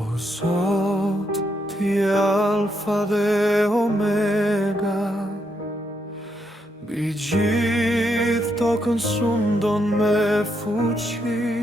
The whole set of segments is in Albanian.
O Zot, ti Alfa dhe Omega, mbi gjithë tokën sundon me fuqi.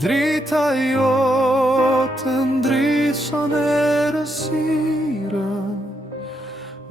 Drita jote ndriçon errësirën,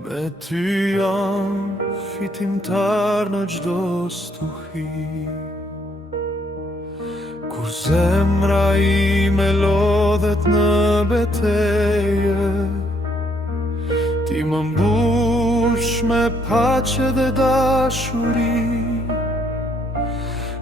me ty jam fitimtar në çdo stuhi. Kur zemra ime lodhet në betejë, ti më mbush me paqe dhe dashuri.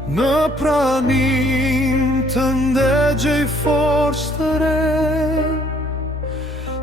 Në pranim të ndegjej forcë të re,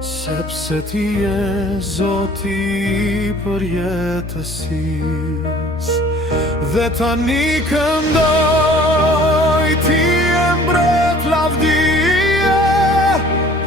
sepse ti je Zoti i përjetësisë. Dhe tani këndoj, ti je mbret lavdije,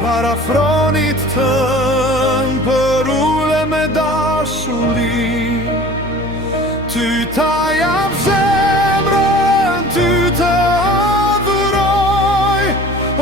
para fronit tën për ule me dashuri. Ty ta jap zemrën, ty të adhuroj,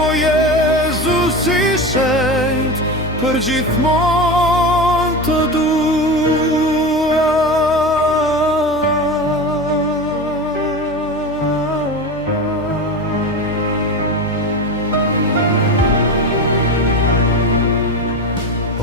o Jezus i shenjt, për gjithmonë të dua.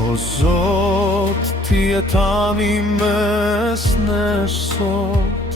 O Zot, ti je tani mes nesh sot,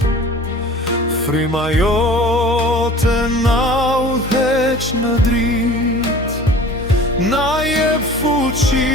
frima jote na udhëheq në dritë, na jep fuqi,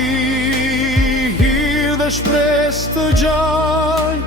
hir dhe shpresë të gjallë,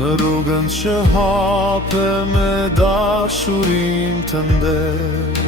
në rrugën që hape me dashurin të nder.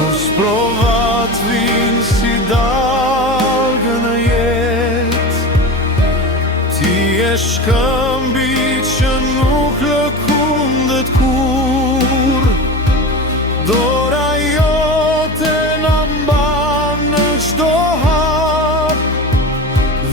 Kur sprovat vinë si dalgë në jetë, ti je shkëmbi që nuk lëkundet kur. Dora jote na mban në çdo hap,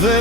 dhe